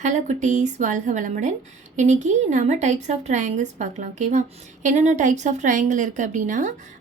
Hello குட்டீஸ், வாழ்க வளமுடன். இன்றைக்கி நாம் டைப்ஸ் ஆஃப் ட்ரையாங்கிள்ஸ் பார்க்கலாம். ஓகேவா? என்னென்ன டைப்ஸ் ஆஃப் ட்ரையாங்கிள் இருக்குது அப்படின்னா,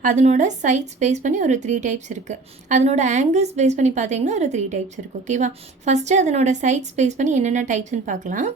அதனோட சைட்ஸ் பேஸ் பண்ணி ஒரு 3 டைப்ஸ் இருக்குது. அதனோட ஆங்கிள்ஸ் பேஸ் பண்ணி பார்த்தீங்கன்னா ஒரு 3 டைப்ஸ் இருக்குது. ஓகேவா? ஃபஸ்ட்டு அதனோட சைட்ஸ் பேஸ் பண்ணி என்னென்ன டைப்ஸ்னு பார்க்கலாம்.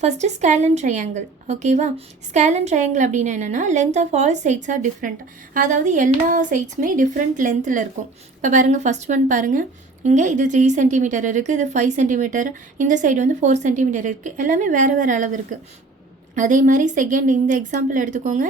First scalene triangle. ஓகேவா? ஸ்கேலன் ட்ரையாங்கிள் அப்படின்னா என்னென்னா, length of all sides are different. அதாவது எல்லா சைட்ஸுமே டிஃப்ரெண்ட் லென்த்தில் இருக்கும். இப்போ பாருங்கள், ஃபஸ்ட் ஒன் பாருங்கள். இங்கே இது 3 சென்டிமீட்டர் இருக்குது, இது 5 சென்டிமீட்டர், இந்த சைடு வந்து 4 சென்டிமீட்டர் இருக்குது. எல்லாமே வேறு வேறு அளவு இருக்குது. அதே மாதிரி செகண்ட் இந்த எக்ஸாம்பிள் எடுத்துக்கோங்க.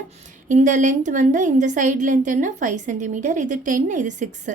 இந்த லென்த் வந்து இந்த சைடு லென்த் என்ன 5 சென்டிமீட்டர், இது 10, இது 6.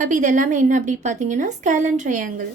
அப்போ இது எல்லாமே என்ன அப்படி பார்த்தீங்கன்னா ஸ்கேலன் ட்ரையாங்கிள்.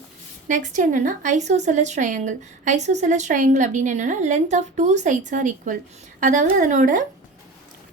நெக்ஸ்ட் என்னென்னா ஐசோசெலஸ் ட்ரையாங்கிள். ஐசோசெலஸ் ட்ரையாங்கிள் அப்படின்னு என்னென்னா length of 2 sides are equal. அதாவது அதனோட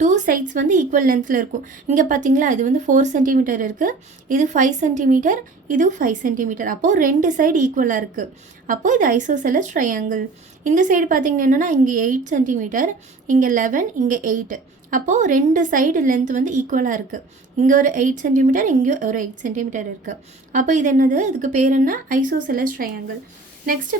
2 சைட்ஸ் வந்து ஈக்குவல் லென்த்தில் இருக்கும். இங்கே பார்த்தீங்களா, இது வந்து 4 சென்டிமீட்டர் இருக்குது, இது 5 சென்டிமீட்டர், இது 5 சென்டிமீட்டர். அப்போது 2 சைடு ஈக்குவலாக இருக்குது. அப்போது இது ஐசோசெலஸ் ட்ரையாங்கிள். இந்த சைடு பார்த்தீங்கன்னா என்னென்னா, இங்கே 8 சென்டிமீட்டர், இங்கே 11, இங்கே 8. அப்போது 2 சைடு லென்த் வந்து ஈக்குவலாக இருக்குது. இங்கே ஒரு 8 சென்டிமீட்டர், இங்கே ஒரு 8 சென்டிமீட்டர் இருக்குது. அப்போ இது என்னது, இதுக்கு பேர் என்ன, ஐசோசெலஸ் ட்ரையாங்கிள். நெக்ஸ்ட்டு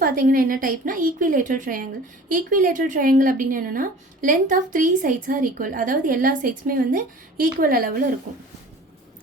பார்த்தீங்கன்னா என்ன டைப்னா ஈக்விலேட்ரல் ட்ரையாங்கிள். ஈக்விலேட்ரல் ட்ரையாங்கிள் அப்படின்னு என்னென்னா length of 3 sides are equal. அதாவது எல்லா சைட்ஸுமே வந்து ஈக்குவல் அளவில் இருக்கும்.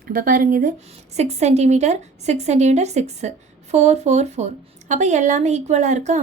இப்போ பாருங்கள், இது 6 சென்டிமீட்டர், 6 சென்டிமீட்டர், 6, 4, 4, 4. அப்போ எல்லாமே ஈக்குவலாக இருக்கா?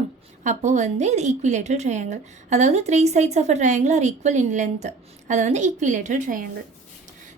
அப்போது வந்து இது ஈக்விலேட்ரல் ட்ரையாங்கிள். அதாவது 3 sides of a triangle are equal in length. அதை வந்து ஈக்விலேட்ரல் ட்ரையாங்கிள்.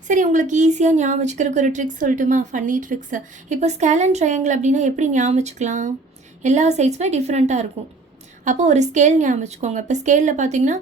சரி, உங்களுக்கு ஈஸியாக ஞாபகம் வச்சுக்கிறதுக்கு ஒரு ட்ரிக்ஸ் சொல்லட்டுமா? Funny tricks. இப்போ ஸ்கேலன் ட்ரையாங்கிள் அப்படின்னா எப்படி ஞாபகம் வச்சுக்கலாம்? எல்லா சைட்ஸுமே டிஃப்ரெண்ட்டாக இருக்கும். அப்போது ஒரு ஸ்கேல் ஞாபகம் வச்சுக்கோங்க. இப்போ ஸ்கேலில் பார்த்தீங்கன்னா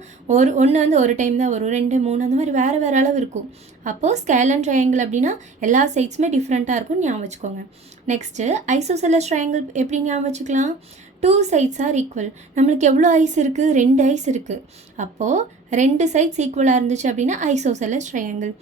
ஒன்று வந்து ஒரு டைம் தான் வரும், 2, 3 அந்த மாதிரி வேறு வேறு அளவு இருக்கும். அப்போது ஸ்கேலன் ட்ரையாங்கிள் அப்படின்னா எல்லா சைட்ஸுமே டிஃப்ரெண்ட்டாக இருக்கும்னு ஞாபகம் வச்சுக்கோங்க. நெக்ஸ்ட்டு ஐசோசெலஸ் ட்ரையாங்கிள் எப்படி ஞாபகம் வச்சுக்கலாம்? 2 சைட்ஸ் ஆர் ஈக்குவல். நம்மளுக்கு எவ்வளோ ஐஸ் இருக்குது? 2 ஐஸ் இருக்குது. அப்போது 2 சைட்ஸ் ஈக்குவலாக இருந்துச்சு அப்படின்னா ஐசோசெலஸ் ட்ரையாங்கிள்.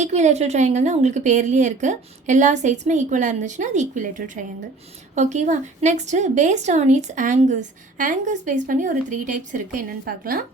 ஈக்விலேட்ரல் ட்ரையாங்கிள்னால் உங்களுக்கு பேர்லேயே இருக்குது, எல்லா சைட்ஸுமே ஈக்குவலாக இருந்துச்சுன்னா அது ஈக்விலேட்ரல் ட்ரையாங்கிள். ஓகேவா? Next based on its angles. Angles பேஸ் பண்ணி ஒரு 3 டைப்ஸ் இருக்குது. என்னென்னு பார்க்கலாம்.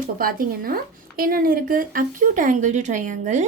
இப்போ பார்த்தீங்கன்னா என்னென்ன இருக்குது? Acute angled triangle,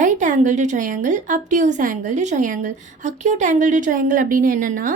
right angled triangle, obtuse angled triangle. Acute angled triangle அப்படின்னு என்னென்னா,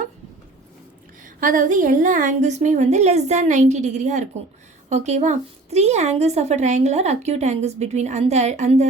அதாவது எல்லா ஆங்கிள்ஸுமே வந்து லெஸ் தேன் 90 டிகிரியாக இருக்கும். ஓகேவா? 3 angles of a triangle are acute angles between. அந்த அந்த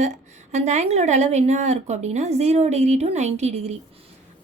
அந்த ஆங்கிளோட அளவு என்ன இருக்கும் அப்படின்னா 0 டிகிரி டு 90 டிகிரி.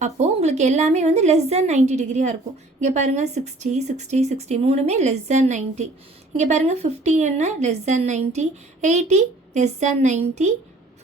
அப்போது உங்களுக்கு எல்லாமே வந்து லெஸ் தேன் 90 டிகிரியாக இருக்கும். இங்கே பாருங்கள் 60, 60, 60 மூணுமே லெஸ் தேன் 90. இங்கே பாருங்கள் 50 என்ன less than 90, 80 less than 90,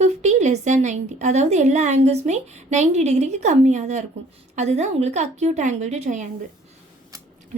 50 less than 90. அதாவது எல்லா ஆங்கிள்ஸுமே 90 டிகிரிக்கு கம்மியாக தான் இருக்கும். அதுதான் உங்களுக்கு அக்யூட் ஆங்கிள்டு ட்ரையாங்கிள்.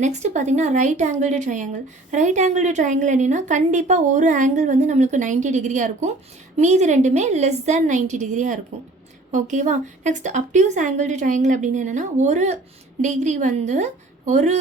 நெக்ஸ்ட்டு பார்த்தீங்கன்னா right angled triangle. Right angled triangle என்னென்னா கண்டிப்பாக ஒரு ஆங்கிள் வந்து நம்மளுக்கு 90 டிகிரியாக இருக்கும், மீதி ரெண்டுமே லெஸ் தேன் 90 டிகிரியாக இருக்கும். ஓகேவா? நெக்ஸ்ட் அப்டியூஸ் ஆங்கிள்டு ட்ரையாங்கிள் அப்படின்னு என்னென்னா ஒரு டிகிரி வந்து ஒரு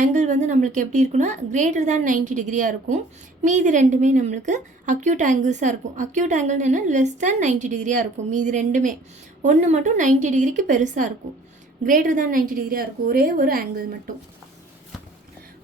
ஆங்கிள் வந்து நம்மளுக்கு எப்படி இருக்குன்னா கிரேட்டர் தேன் 90 டிகிரியாக இருக்கும், மீதி ரெண்டுமே நம்மளுக்கு அக்யூட் ஆங்கிள்ஸாக இருக்கும். அக்யூட் ஆங்கிள் என்ன லெஸ் தேன் 90 டிகிரியாக இருக்கும், மீதி ரெண்டுமே. ஒன்று மட்டும் 90 டிகிரிக்கு பெருசாக இருக்கும், கிரேட்டர் தேன் 90 டிகிரியாக இருக்கும், ஒரே ஒரு ஆங்கிள் மட்டும்.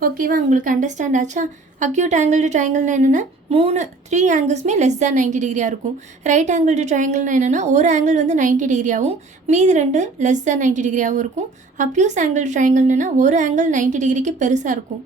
ஓகேவா? உங்களுக்கு அண்டர்ஸ்டாண்ட் ஆச்சா? அக்யூட் ஆங்கிள்டு ட்ரையாங்கிள்னா என்னென்னா 3 ஆங்கிள்ஸுமே லெஸ் தேன் 90 டிகிரியாக இருக்கும். ரைட் ஆங்கிள்டு ட்ரையாங்கிள்னா என்னென்னா ஒரு ஆங்கிள் வந்து 90 டிகிரியாகவும் மீதி 2 லெஸ் தேன் 90 டிகிரியாகவும் இருக்கும். அப்டியூஸ் ஆங்கிள் ட்ரையாங்கிள்னா ஒரு ஆங்கிள் 90 டிகிரிக்கு பெருசாக இருக்கும்,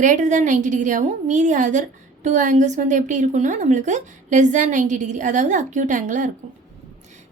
கிரேட்டர் தேன் 90 டிகிரியாகவும், மீதி அதர் 2 ஆங்கிள்ஸ் வந்து எப்படி இருக்குன்னா நம்மளுக்கு லெஸ் தேன் 90 டிகிரி, அதாவது அக்யூட் ஆங்கிளாக இருக்கும்.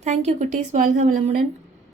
தேங்க்யூ குட்டீஸ், வாழ்க வளமுடன்.